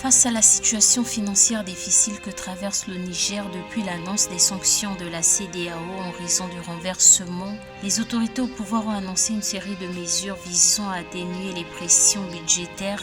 Face à la situation financière difficile que traverse le Niger depuis l'annonce des sanctions de la CEDEAO en raison du renversement, les autorités au pouvoir ont annoncé une série de mesures visant à atténuer les pressions budgétaires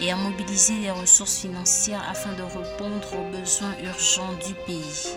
et à mobiliser les ressources financières afin de répondre aux besoins urgents du pays.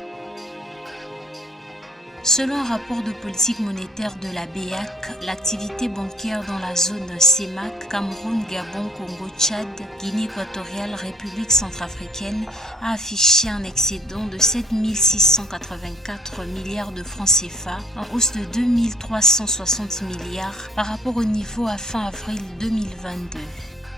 Selon un rapport de politique monétaire de la BEAC, l'activité bancaire dans la zone CEMAC, Cameroun, Gabon, Congo, Tchad, Guinée équatoriale, République centrafricaine a affiché un excédent de 7 684 milliards de francs CFA, en hausse de 2 360 milliards par rapport au niveau à fin avril 2022.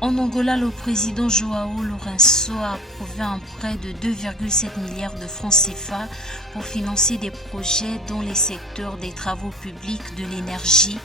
En Angola, le président João Lourenço a approuvé un prêt de 2,7 milliards de francs CFA pour financer des projets dans les secteurs des travaux publics, de l'énergie,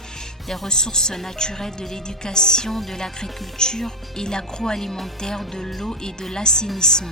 des ressources naturelles, de l'éducation, de l'agriculture et l'agroalimentaire, de l'eau et de l'assainissement.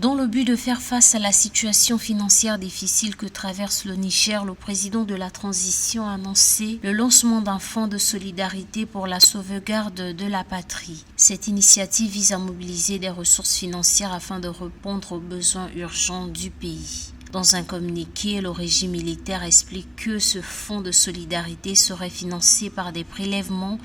Dans le but de faire face à la situation financière difficile que traverse le Niger, le président de la transition a annoncé le lancement d'un fonds de solidarité pour la sauvegarde de la patrie. Cette initiative vise à mobiliser des ressources financières afin de répondre aux besoins urgents du pays. Dans un communiqué, le régime militaire explique que ce fonds de solidarité serait financé par des prélèvements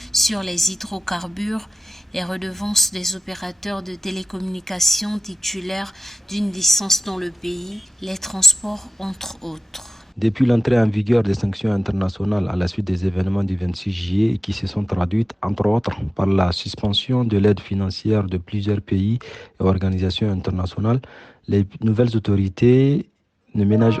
sur les hydrocarbures, les redevances des opérateurs de télécommunications titulaires d'une licence dans le pays, les transports entre autres. Depuis l'entrée en vigueur des sanctions internationales à la suite des événements du 26 juillet qui se sont traduites, entre autres, par la suspension de l'aide financière de plusieurs pays et organisations internationales, les nouvelles autorités ne ménagent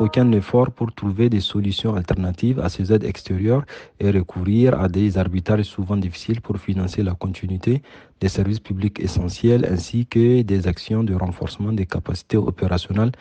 aucun effort pour trouver des solutions alternatives à ces aides extérieures et recourir à des arbitrages souvent difficiles pour financer la continuité des services publics essentiels ainsi que des actions de renforcement des capacités opérationnelles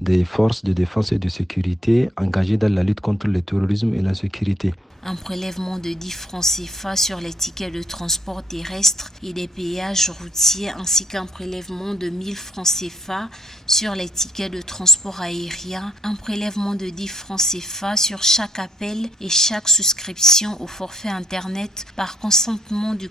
des forces de défense et de sécurité engagées dans la lutte contre le terrorisme et l'insécurité. Un prélèvement de 10 francs CFA sur les tickets de transport terrestre et des péages routiers ainsi qu'un prélèvement de 1000 francs CFA sur les tickets de transport aérien, un prélèvement de 10 francs CFA sur chaque appel et chaque souscription au forfait Internet par consentement du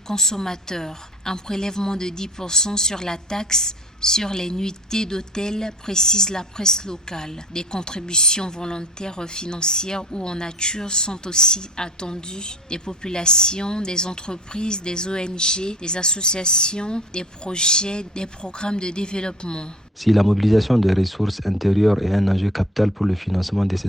consommateur, un prélèvement de 10% sur la taxe sur les nuitées d'hôtel, précise la presse locale. Des contributions volontaires financières ou en nature sont aussi attendues des populations, des entreprises, des ONG, des associations, des projets, des programmes de développement. Si la mobilisation des ressources intérieures est un enjeu capital pour le financement de ces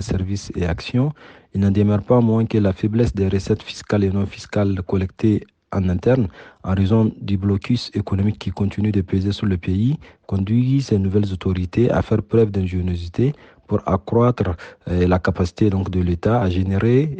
services et actions, il n'en demeure pas moins que la faiblesse des recettes fiscales et non fiscales collectées en interne, en raison du blocus économique qui continue de peser sur le pays, conduit ces nouvelles autorités à faire preuve d'ingéniosité pour accroître la capacité donc de l'État à générer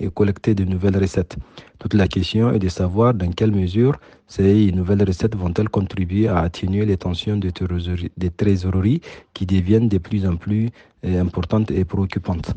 et collecter de nouvelles recettes. Toute la question est de savoir dans quelle mesure ces nouvelles recettes vont-elles contribuer à atténuer les tensions de trésorerie qui deviennent de plus en plus importantes et préoccupantes.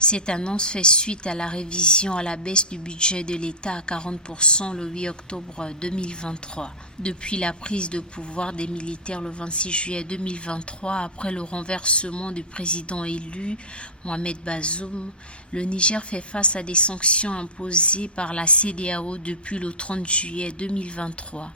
Cette annonce fait suite à la révision à la baisse du budget de l'État à 40% le 8 octobre 2023. Depuis la prise de pouvoir des militaires le 26 juillet 2023, après le renversement du président élu Mohamed Bazoum, le Niger fait face à des sanctions imposées par la CEDEAO depuis le 30 juillet 2023.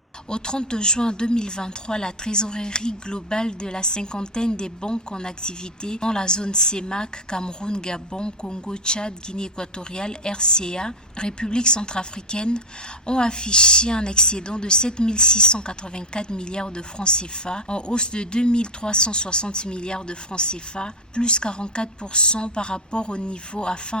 Au 30 juin 2023, la trésorerie globale de la cinquantaine des banques en activité dans la zone CEMAC, Cameroun, Gabon, Congo, Tchad, Guinée équatoriale, RCA, République centrafricaine, ont affiché un excédent de 7 684 milliards de francs CFA, en hausse de 2 360 milliards de francs CFA, plus 44% par rapport au niveau à fin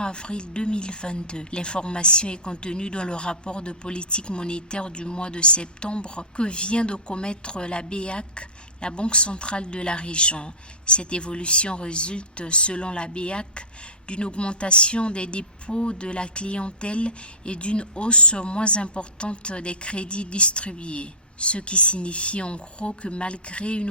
avril 2022. L'information est contenue dans le rapport de politique monétaire du mois de septembre que vient de commettre la BEAC, la Banque centrale de la région. Cette évolution résulte, selon la BEAC, d'une augmentation des dépôts de la clientèle et d'une hausse moins importante des crédits distribués. Ce qui signifie en gros que malgré une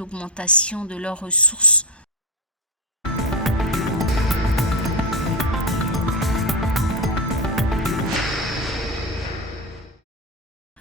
augmentation de leurs ressources,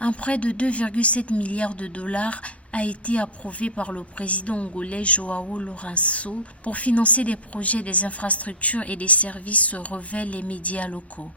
Un prêt de 2,7 milliards de dollars a été approuvé par le président angolais João Lourenço pour financer des projets des infrastructures et des services, révèlent les médias locaux.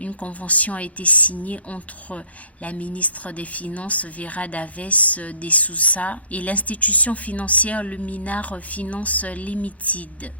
Une convention a été signée entre la ministre des Finances Vera Daves de Souza et l'institution financière Luminar Finance Limited.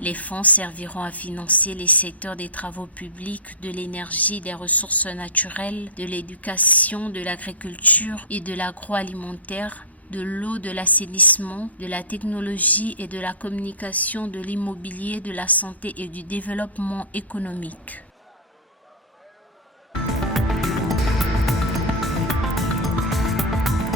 Les fonds serviront à financer les secteurs des travaux publics, de l'énergie, des ressources naturelles, de l'éducation, de l'agriculture et de l'agroalimentaire, de l'eau, de l'assainissement, de la technologie et de la communication, de l'immobilier, de la santé et du développement économique.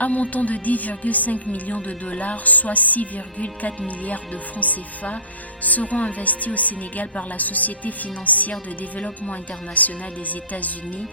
Un montant de 10,5 millions de dollars, soit 6,4 milliards de francs CFA, seront investis au Sénégal par la Société financière de développement international des États-Unis,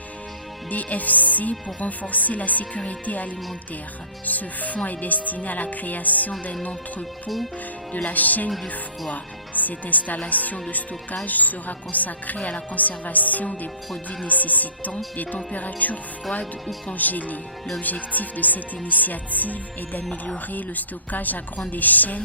DFC, pour renforcer la sécurité alimentaire. Ce fonds est destiné à la création d'un entrepôt de la chaîne du froid. Cette installation de stockage sera consacrée à la conservation des produits nécessitant des températures froides ou congelées. L'objectif de cette initiative est d'améliorer le stockage à grande échelle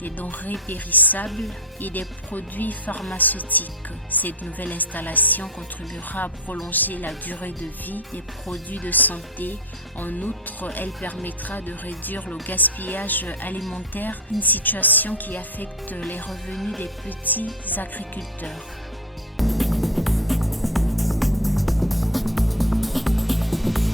des denrées périssables et des produits pharmaceutiques. Cette nouvelle installation contribuera à prolonger la durée de vie des produits de santé. En outre, elle permettra de réduire le gaspillage alimentaire, une situation qui affecte les revenus des petits agriculteurs.